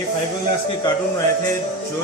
ये fibre glass के cartoon बनाए थे जो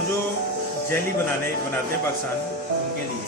जेली बनाते हैं पाकिस्तान में, उनके लिए।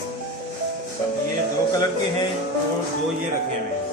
ये 2 कलर के हैं और 2 ये रखे हुए हैं।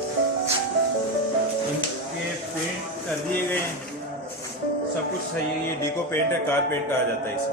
इनके पेंट कर दिए गए हैं, सब कुछ सही है। ये डिको पेंट है, कार पेंट कहा जाता है इसे।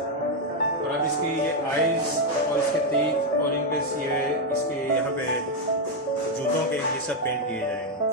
और अब इसकी ये आइज और इसके तीख और इनके इसके यहाँ पे जूतों के ये सब पेंट किए जाएंगे।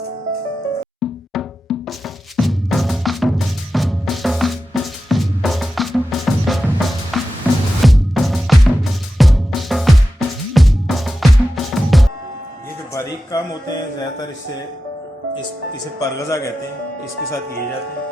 बारीक काम होते हैं ज़्यादातर इसे परगज़ा कहते हैं, इसके साथ किए जाते हैं।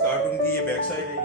कार्टून की ये बैक साइड है,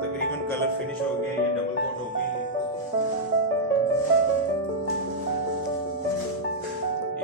तकरीबन कलर फिनिश हो गया, ये डबल कोट हो गई।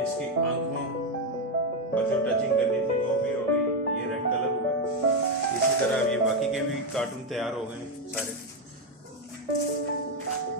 इसकी आंखों पर जो टचिंग करनी थी वो भी हो गई, ये रेड कलर हुआ है। इसी तरह ये बाकी के भी कार्टून तैयार हो गए सारे,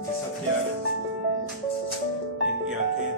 ये सब तैयार है। इनकी आंखें,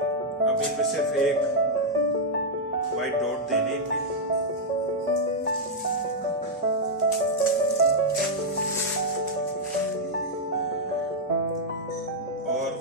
अब इनमें सिर्फ एक वाइट डॉट देने इनके।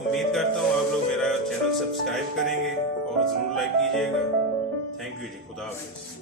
उम्मीद करता हूँ आप लोग मेरा चैनल सब्सक्राइब करेंगे और ज़रूर लाइक कीजिएगा। थैंक यू जी, खुदा हाफिज़।